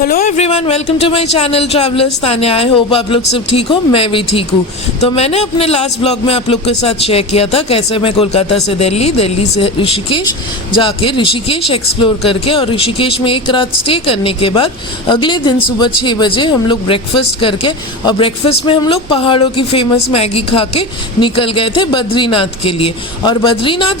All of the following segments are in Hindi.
Hello everyone, welcome to my channel travellers Tanya. I hope आप लोग सब ठीक हो, मैं भी ठीक हूँ। तो मैंने अपने लास्ट ब्लॉग में आप लोग के साथ शेयर किया था कैसे मैं कोलकाता से दिल्ली से ऋषिकेश जाके ऋषिकेश एक्सप्लोर करके और ऋषिकेश में एक रात स्टे करने के बाद अगले दिन सुबह 6 बजे हम लोग ब्रेकफास्ट करके और ब्रेकफास्ट में हम लोग पहाड़ों की फेमस मैगी खा के निकल गए थे बद्रीनाथ के लिए। और बद्रीनाथ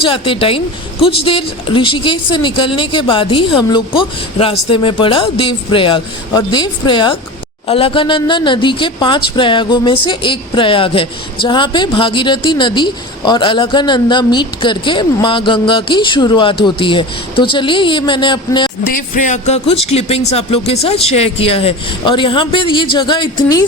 जाते टाइम कुछ देर ऋषिकेश से निकलने के बाद ही हम लोग को रास्ते में पड़ा देवप्रयाग। और देवप्रयाग अलकनंदा नदी के 5 प्रयागों में से एक प्रयाग है, जहाँ पे भागीरथी नदी और अलकनंदा मीट करके माँ गंगा की शुरुआत होती है। तो चलिए, ये मैंने अपने देवप्रयाग का कुछ क्लिपिंग्स आप लोग के साथ शेयर किया है। और यहाँ पे ये जगह इतनी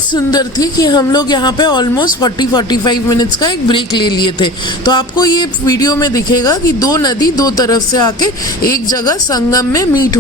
सुंदर थी कि हम लोग यहाँ पे ऑलमोस्ट 40-45 मिनट्स का एक ब्रेक ले लिए थे। तो आपको ये वीडियो में दिखेगा कि 2 नदी 2 तरफ से आके एक जगह संगम में मीट।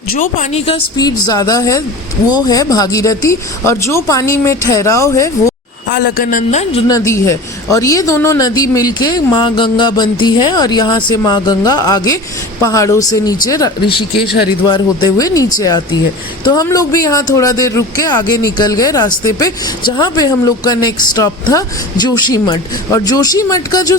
जो पानी का स्पीड ज़्यादा है वो है भागीरथी और जो पानी में ठहराव है वो अलकनंदा नदी है। और ये दोनों नदी मिलके माँ गंगा बनती है और यहाँ से माँ गंगा आगे पहाड़ों से नीचे ऋषिकेश हरिद्वार होते हुए नीचे आती है। तो हम लोग भी यहाँ थोड़ा देर रुक के आगे निकल गए रास्ते पे, जहाँ पे हम लोग का नेक्स्ट स्टॉप था जोशीमठ। और जोशीमठ का जो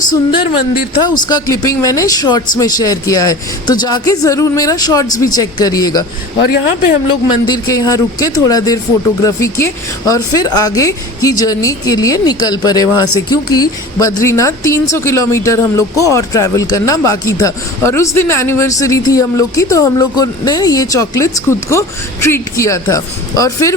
सुंदर मंदिर था उसका क्लिपिंग मैंने शॉर्ट्स में शेयर किया है, तो जाके ज़रूर मेरा शॉर्ट्स भी चेक करिएगा। और यहाँ पे हम लोग मंदिर के यहाँ रुक के थोड़ा देर फोटोग्राफी किए और फिर आगे की जर्नी के लिए निकल पड़े वहाँ से, क्योंकि बद्रीनाथ 300 किलोमीटर हम लोग को और ट्रैवल करना बाकी था। और उस दिन एनिवर्सरी थी हम लोग की, तो हम लोगों ने ये चॉकलेट्स खुद को ट्रीट किया था। और फिर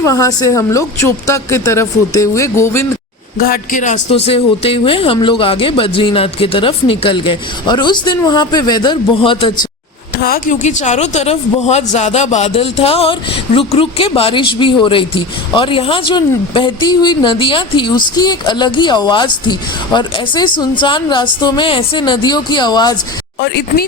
वहाँ से हम लोग चोपता की तरफ होते हुए गोविंद घाट के रास्तों से होते हुए हम लोग आगे बद्रीनाथ की तरफ निकल गए। और उस दिन वहाँ पे वेदर बहुत अच्छा था, क्योंकि चारों तरफ बहुत ज़्यादा बादल था और रुक रुक के बारिश भी हो रही थी। और यहाँ जो बहती हुई नदियाँ थी उसकी एक अलग ही आवाज़ थी। और ऐसे सुनसान रास्तों में ऐसे नदियों की आवाज़ और इतनी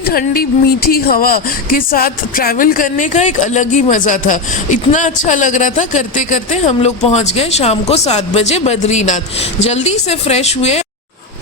ठंडी मीठी हवा के साथ ट्रैवल करने का एक अलग ही मज़ा था। इतना अच्छा लग रहा था। करते करते हम लोग पहुँच गए शाम को 7 बजे बद्रीनाथ। जल्दी से फ्रेश हुए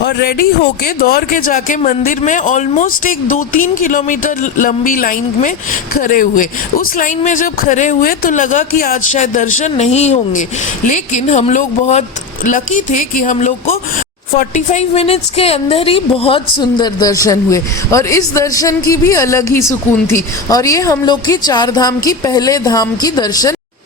और रेडी होके दौड़ के जाके मंदिर में ऑलमोस्ट एक 2-3 किलोमीटर लंबी लाइन में खड़े हुए। उस लाइन में जब खड़े हुए तो लगा कि आज शायद दर्शन नहीं होंगे, लेकिन हम लोग बहुत लकी थे कि हम लोग को 45 मिनट्स के अंदर ही बहुत सुंदर दर्शन हुए। और इस दर्शन की भी अलग ही सुकून थी। और ये हम लोग की 4 धाम की पहले धाम की दर्शन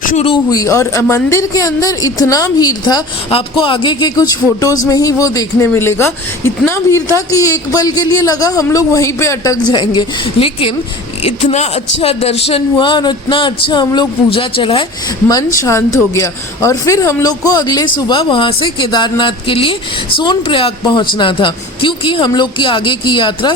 शुरू हुई। और मंदिर के अंदर इतना भीड़ था, आपको आगे के कुछ फोटोज में ही वो देखने मिलेगा। इतना भीड़ था कि एक पल के लिए लगा हम लोग वहीं पे अटक जाएंगे, लेकिन इतना अच्छा दर्शन हुआ और इतना अच्छा हम लोग पूजा चढ़ाए, मन शांत हो गया। और फिर हम लोग को अगले सुबह वहाँ से केदारनाथ के लिए सोनप्रयाग पहुँचना था, क्योंकि हम लोग की आगे की यात्रा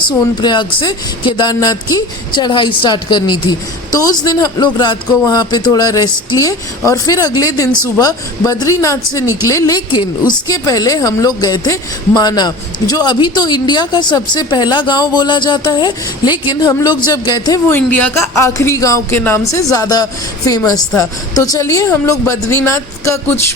सोनप्रयाग से केदारनाथ की चढ़ाई स्टार्ट करनी थी। तो उस दिन हम लोग रात को वहाँ पे थोड़ा रेस्ट लिए और फिर अगले दिन सुबह बद्रीनाथ से निकले। लेकिन उसके पहले हम लोग गए थे माना, जो अभी तो इंडिया का सबसे पहला गांव बोला जाता है, लेकिन हम लोग जब गए थे वो इंडिया का आखिरी गांव के नाम से ज़्यादा फेमस था। तो चलिए, हम लोग बद्रीनाथ का कुछ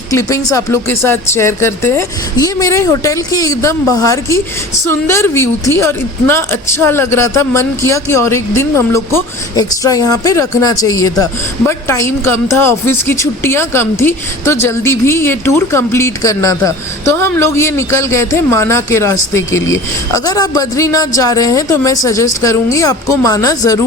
क्लिपिंग्स आप लोग के साथ शेयर करते हैं। ये मेरे होटल के एकदम बाहर की सुंदर व्यू थी और इतना अच्छा लग रहा था, मन किया कि और एक दिन हम लोग को एक्स्ट्रा यहाँ पे रखना चाहिए था। बट टाइम कम था, ऑफिस की छुट्टियाँ कम थी, तो जल्दी भी ये टूर कंप्लीट करना था। तो हम लोग ये निकल गए थे माना के रास्ते के लिए। अगर आप बद्रीनाथ जा रहे हैं तो मैं सजेस्ट करूँगी आपको माना ज़रूर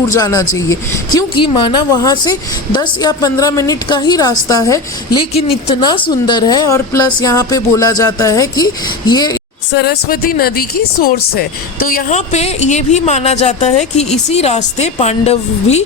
जाना चाहिए, क्योंकि माना वहाँ से 10 या 15 मिनट का ही रास्ता है, लेकिन इतना सुंदर है। और प्लस यहाँ पे बोला जाता है कि ये सरस्वती नदी की सोर्स है। तो यहाँ पे ये भी माना जाता है कि इसी रास्ते पांडव भी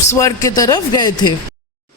स्वर्ग की तरफ गए थे।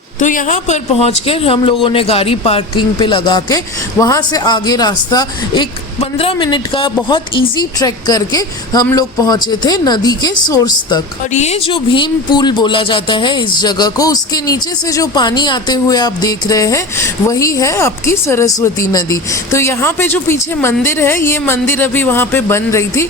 तो यहाँ पर पहुँच के हम लोगों ने गाड़ी पार्किंग पे लगा के वहाँ से आगे रास्ता एक 15 मिनट का बहुत इजी ट्रैक करके हम लोग पहुँचे थे नदी के सोर्स तक। और ये जो भीम पुल बोला जाता है इस जगह को, उसके नीचे से जो पानी आते हुए आप देख रहे हैं वही है आपकी सरस्वती नदी। तो यहाँ पे जो पीछे मंदिर है, ये मंदिर अभी वहाँ पे बन रही थी।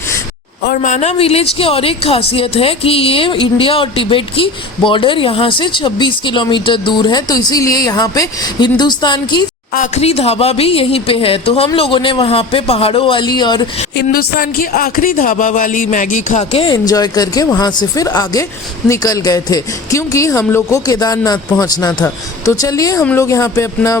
और माना विलेज की और एक खासियत है कि ये इंडिया और तिब्बत की बॉर्डर यहाँ से 26 किलोमीटर दूर है, तो इसीलिए यहाँ पे हिंदुस्तान की आखिरी ढाबा भी यहीं पे है। तो हम लोगों ने वहाँ पे पहाड़ों वाली और हिंदुस्तान की आखिरी ढाबा वाली मैगी खा के एंजॉय करके वहाँ से फिर आगे निकल गए थे, क्योंकि हम लोग को केदारनाथ पहुँचना था। तो चलिए हम लोग यहाँ पे अपना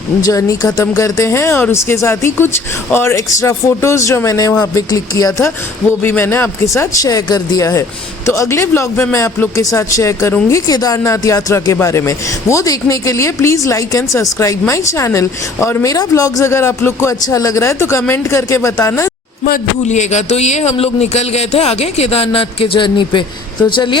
जर्नी ख़त्म करते हैं, और उसके साथ ही कुछ और एक्स्ट्रा फ़ोटोज़ जो मैंने वहाँ पे क्लिक किया था वो भी मैंने आपके साथ शेयर कर दिया है। तो अगले ब्लॉग में मैं आप लोग के साथ शेयर करूँगी केदारनाथ यात्रा के बारे में। वो देखने के लिए please like and subscribe my channel. और मेरा ब्लॉग्स अगर आप लोग को अच्छा लग रहा है तो कमेंट करके बताना मत भूलिएगा। तो ये हम लोग निकल गए थे आगे केदारनाथ के जर्नी पे। तो चलिए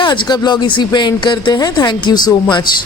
आज का ब्लॉग इसी पे एंड करते हैं। Thank you so much.